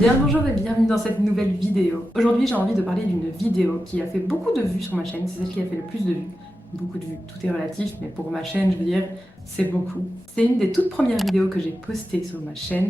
Bien bonjour et bienvenue dans cette nouvelle vidéo. Aujourd'hui j'ai envie de parler d'une vidéo qui a fait beaucoup de vues sur ma chaîne, c'est celle qui a fait le plus de vues. Beaucoup de vues, tout est relatif, mais pour ma chaîne je veux dire, c'est beaucoup. C'est une des toutes premières vidéos que j'ai postées sur ma chaîne,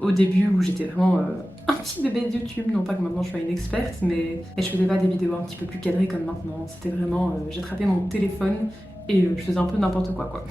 au début où j'étais vraiment un petit bébé de YouTube, non pas que maintenant je sois une experte, mais je faisais pas des vidéos un petit peu plus cadrées comme maintenant, c'était vraiment, j'attrapais mon téléphone et je faisais un peu n'importe quoi.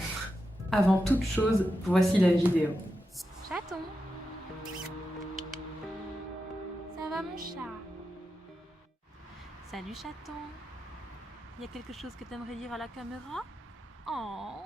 Avant toute chose, voici la vidéo. Chaton, ça va mon chat? Salut chaton, il y a quelque chose que tu aimerais dire à la caméra? Oh.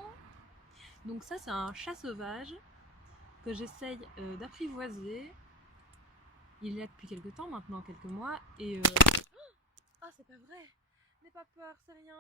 Donc ça c'est un chat sauvage que j'essaye d'apprivoiser. Il est là depuis quelques temps maintenant, quelques mois, et ah c'est pas vrai! N'aie pas peur, c'est rien,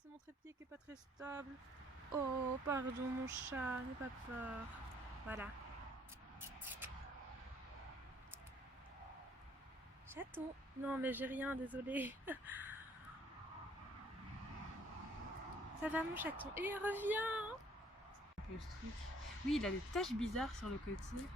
c'est mon trépied qui est pas très stable. Oh pardon mon chat, n'aie pas peur. Voilà. Chaton. Non mais j'ai rien, désolé. Ça va mon chaton? Et reviens! Un peu ce truc. Oui, il a des taches bizarres sur le côté.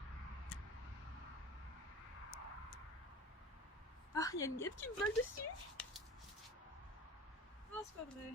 Ah, il y a une guêpe qui me vole dessus! Ah, c'est pas vrai.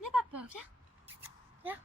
N'aie pas peur, viens! Viens!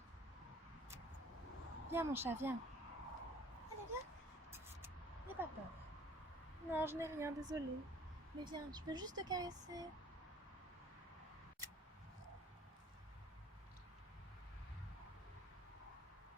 Viens mon chat, viens! Allez, viens! N'aie pas peur. Non, je n'ai rien, désolée. Mais viens, je peux juste te caresser.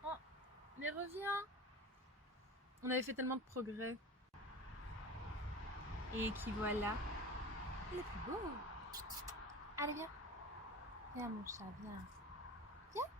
Oh, mais reviens! On avait fait tellement de progrès. Et qui voilà. Il est plus beau! Allez, viens! Viens mon chat, viens! Viens!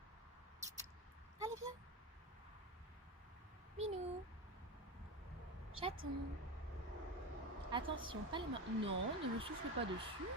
Allez, viens! Minou! Chaton! Attention, pas les mains. Non, ne me souffle pas dessus.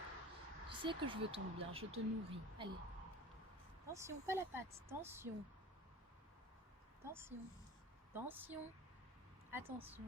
Tu sais que je veux ton bien, je te nourris. Allez. Attention, pas la patte. Attention. Attention. Attention. Attention.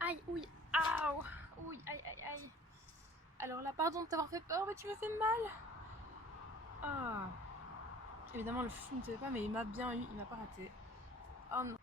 Aïe, ouille. Aouh. Ouille, aïe, aïe, aïe. Alors là, pardon de t'avoir fait peur, mais tu me fais mal. Ah. Évidemment, le fou ne te fait pas, mais il m'a bien eu. Il m'a pas raté. Oh non.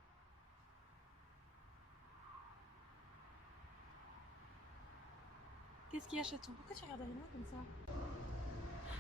Qu'est-ce qu'il y a, chaton? Pourquoi tu regardes derrière moi comme ça?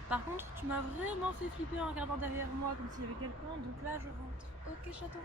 Par contre, tu m'as vraiment fait flipper en regardant derrière moi comme s'il y avait quelqu'un, donc là je rentre. Ok, chaton?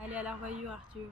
Allez, à la revoyure, Arthur.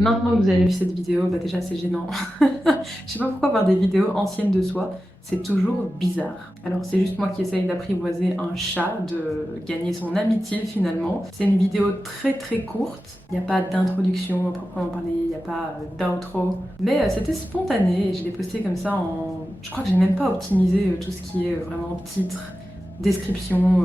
Maintenant que vous avez vu cette vidéo, bah déjà c'est gênant. Je sais pas pourquoi voir des vidéos anciennes de soi, c'est toujours bizarre. Alors c'est juste moi qui essaye d'apprivoiser un chat, de gagner son amitié finalement. C'est une vidéo très courte, il n'y a pas d'introduction à proprement parler, il n'y a pas d'outro. Mais c'était spontané et je l'ai posté comme ça en... Je crois que j'ai même pas optimisé tout ce qui est vraiment titre, description,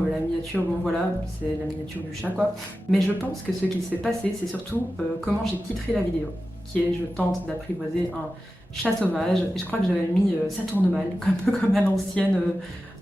la miniature, bon voilà, c'est la miniature du chat quoi. Mais je pense que ce qu'il s'est passé, c'est surtout comment j'ai titré la vidéo, qui est je tente d'apprivoiser un chat sauvage, et je crois que j'avais mis ça tourne mal, un peu comme à l'ancienne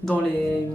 dans les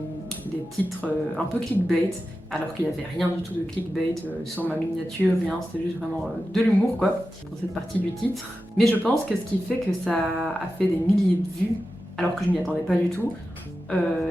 titres un peu clickbait, alors qu'il n'y avait rien du tout de clickbait sur ma miniature, rien, c'était juste vraiment de l'humour quoi, dans cette partie du titre. Mais je pense que ce qui fait que ça a fait des milliers de vues, alors que je m'y attendais pas du tout,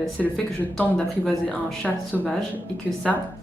c'est le fait que je tente d'apprivoiser un chat sauvage et que ça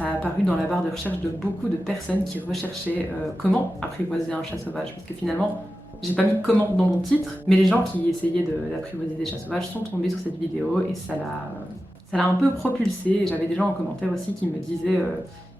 a apparu dans la barre de recherche de beaucoup de personnes qui recherchaient comment apprivoiser un chat sauvage. Parce que finalement, J'ai pas mis commande dans mon titre, mais les gens qui essayaient d'apprivoiser des chats sauvages sont tombés sur cette vidéo et ça l'a un peu propulsé. Et j'avais des gens en commentaire aussi qui me disaient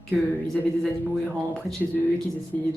qu'ils avaient des animaux errants près de chez eux et qu'ils essayaient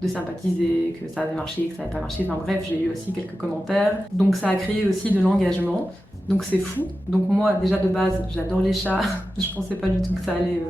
de sympathiser, que ça avait marché, que ça n'avait pas marché. Enfin bref, j'ai eu aussi quelques commentaires. Donc ça a créé aussi de l'engagement. Donc c'est fou. Donc moi, déjà de base, j'adore les chats. Je pensais pas du tout que ça allait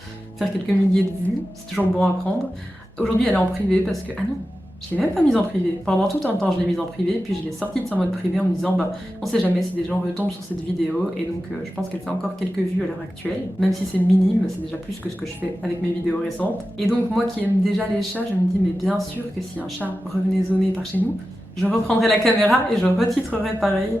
faire quelques milliers de vues. C'est toujours bon à prendre. Aujourd'hui, elle est en privé parce que... Ah non, je l'ai même pas mise en privé. Pendant tout un temps, je l'ai mise en privé, puis je l'ai sortie de son mode privé en me disant, bah, on sait jamais si des gens retombent sur cette vidéo, et donc je pense qu'elle fait encore quelques vues à l'heure actuelle. Même si c'est minime, c'est déjà plus que ce que je fais avec mes vidéos récentes. Et donc moi qui aime déjà les chats, je me dis, mais bien sûr que si un chat revenait zoner par chez nous, je reprendrais la caméra et je retitrerais pareil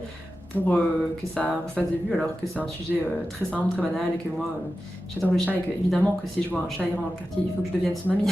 pour que ça refasse des vues, alors que c'est un sujet très simple, très banal, et que moi, j'adore le chat, et que évidemment que si je vois un chat errant dans le quartier, il faut que je devienne son ami.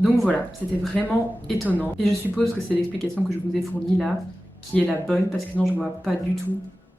Donc voilà, c'était vraiment étonnant. Et je suppose que c'est l'explication que je vous ai fournie là, qui est la bonne, parce que sinon je vois pas du tout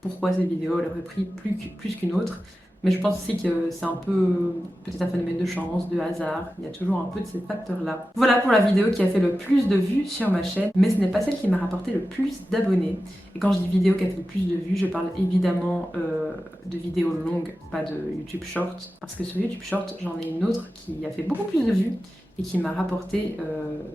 pourquoi cette vidéo elle aurait pris plus qu'une autre. Mais je pense aussi que c'est un peu peut-être un phénomène de chance, de hasard. Il y a toujours un peu de ces facteurs-là. Voilà pour la vidéo qui a fait le plus de vues sur ma chaîne, mais ce n'est pas celle qui m'a rapporté le plus d'abonnés. Et quand je dis vidéo qui a fait le plus de vues, je parle évidemment de vidéos longues, pas de YouTube Short. Parce que sur YouTube Short, j'en ai une autre qui a fait beaucoup plus de vues et qui m'a rapporté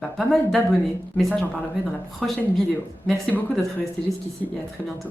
pas mal d'abonnés. Mais ça, j'en parlerai dans la prochaine vidéo. Merci beaucoup d'être resté jusqu'ici et à très bientôt.